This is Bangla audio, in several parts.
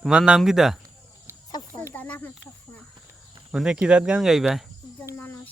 তোমার নাম কিতা? সুলতান আহমেদ সফওয়ান। ওনে কি রাত গান গাইবা? একজন মানুষ।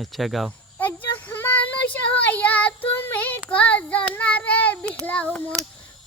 আচ্ছা গাও। একজন মানুষ হইয়া তুমি কজনারে বিলাও মন,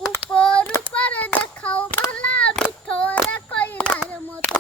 উপর উপর দেখাও ভালা ভিতরে কইলার মতো।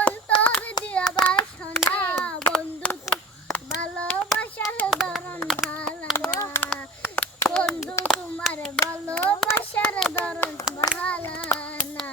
অন্তর দিয়া বাসনা বন্ধু ভালোবাসার ধরন ভালো না, বন্ধু তোমার ভালোবাসার ধরন ভালো না।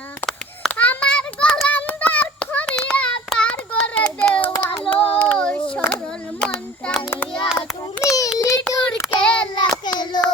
আমার গলান্দার খড়িয়া কার ঘরে দেওয়ালো, সরল মনটা নিয়া তুমি লিটুর খেলা খেলো।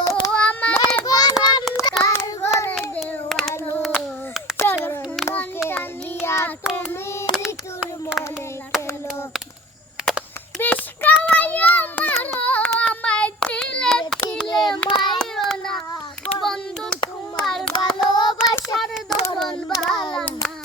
আমার গলান্দার ঘরে দেওয়ালো, সরল মনটা নিয়া তুমি লিটুর মনে খেলো। বিষ খাওয়াইয়া মারো আমায় তিলে তিলে মাইরো না, বন্ধু তোমার ভালোবাসার ধরন ভালো না,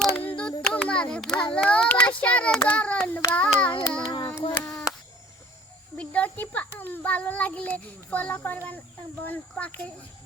বন্ধু তোমার ভালোবাসার ধরন ভালো না। ভিডিওটি ভালো লাগলে ফলো করবেন এবং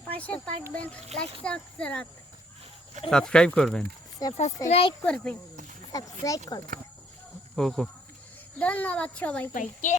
পাশে থাকবেন, লাইক সাবস্ক্রাইব করবেন। সাবস্ক্রাইব করবেন। ওকে। ধন্যবাদ সবাই।